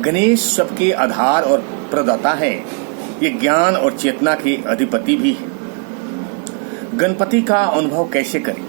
गणेश सबके आधार और प्रदाता है। ये ज्ञान और चेतना के अधिपति भी है। गणपति का अनुभव कैसे करें?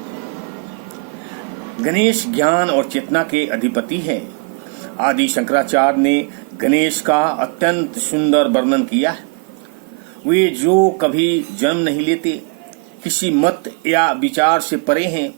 गणेश ज्ञान और चेतना के अधिपति है। आदि शंकराचार्य ने गणेश का अत्यंत सुंदर वर्णन किया है। वे जो कभी जन्म नहीं लेते, किसी मत या विचार से परे हैं,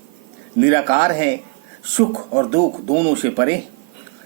निराकार हैं, सुख और दुख दोनों से परे,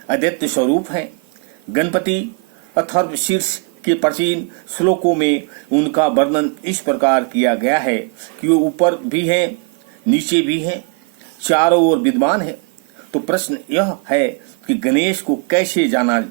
अद्वितीय स्वरूप है। गणपति अथर्वशीर्ष के प्राचीन श्लोकों में उनका वर्णन इस प्रकार किया गया है कि वे ऊपर भी है, नीचे भी है, चारों ओर विद्यमान है। तो प्रश्न यह है कि गणेश को कैसे जाना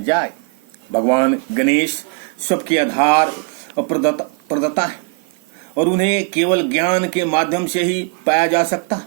जाए? भगवान गणेश सबके आधार और प्रदाता है और उन्हें केवल ज्ञान के माध्यम से ही पाया जा सकता है।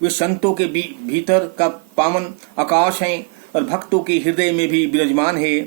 वे संतों के भीतर का पावन आकाश हैं और भक्तों के हृदय में भी विराजमान है।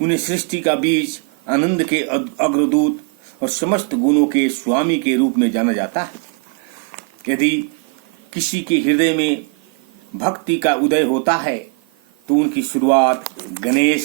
उन्हें सृष्टि का बीज, आनंद के अग्रदूत और समस्त गुणों के स्वामी के रूप में जाना जाता है। यदि किसी के हृदय में भक्ति का उदय होता है तो उनकी शुरुआत गणेश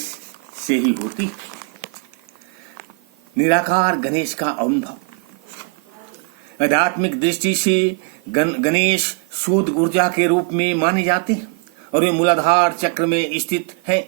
से ही होती है। निराकार गणेश का अनुभव। आध्यात्मिक दृष्टि से गणेश शुद्ध ऊर्जा के रूप में माने जाते हैं और वे मूलाधार चक्र में स्थित है,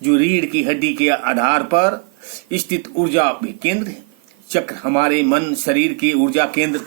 जो रीढ़ की हड्डी के आधार पर स्थित ऊर्जा केंद्र है। चक्र हमारे मन शरीर के ऊर्जा केंद्र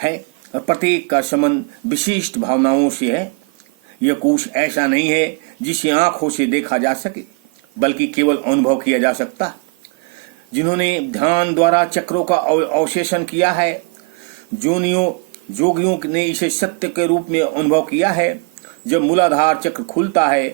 है और प्रत्येक का संबंध विशिष्ट भावनाओं से है। यह कोश ऐसा नहीं है जिसे आंखों से देखा जा सके, बल्कि केवल अनुभव किया जा सकता है। जिन्होंने ध्यान द्वारा चक्रों का अवशेषण किया है, जोगियों ने इसे सत्य के रूप में अनुभव किया है। जब मूलाधार चक्र खुलता है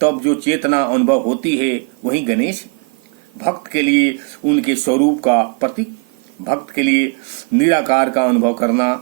तब जो चेतना अनुभव होती है वही गणेश है। भक्त के लिए उनके स्वरूप का प्रतीक। भक्त के लिए निराकार का अनुभव करना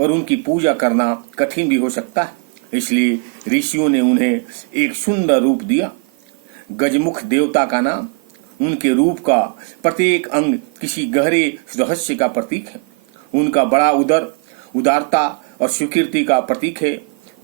और उनकी पूजा करना कठिन भी हो सकता है, इसलिए ऋषियों ने उन्हें एक सुंदर रूप दिया। गजमुख देवता का नाम। उनके रूप का प्रत्येक अंग किसी गहरे रहस्य का प्रतीक है। उनका बड़ा उदारता और स्वीकृति का प्रतीक है।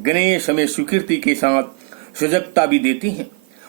गणेश हमें स्वीकृति के साथ सजगता भी देती हैं।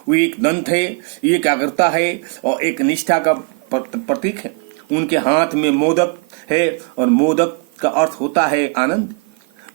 वो एक दंत है, एक एकाग्रता है और एक निष्ठा का प्रतीक है। उनके हाथ में मोदक है और मोदक का अर्थ होता है आनंद।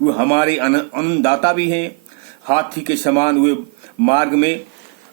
वो हमारे आनंददाता भी हैं। हाथी के समान वे मार्ग में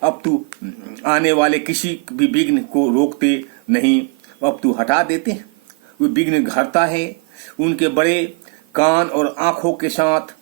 अपितु आने वाले किसी भी विघ्न को रोकते नहीं, अपितु हटा देते हैं। वे विघ्न हरता है। उनके बड़े कान और आंखों के साथ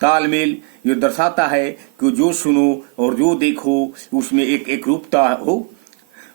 तालमेल ये दर्शाता है कि जो सुनो और जो देखो उसमें एक रूपता हो।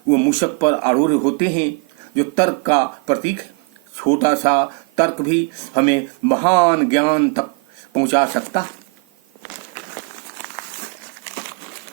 वो मूषक पर आरूढ़ होते हैं, जो तर्क का प्रतीक है। छोटा सा तर्क भी हमें महान ज्ञान तक पहुंचा सकता है।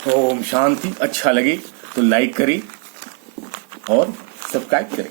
ओम शांति। अच्छा लगे तो लाइक करें और सब्सक्राइब करें।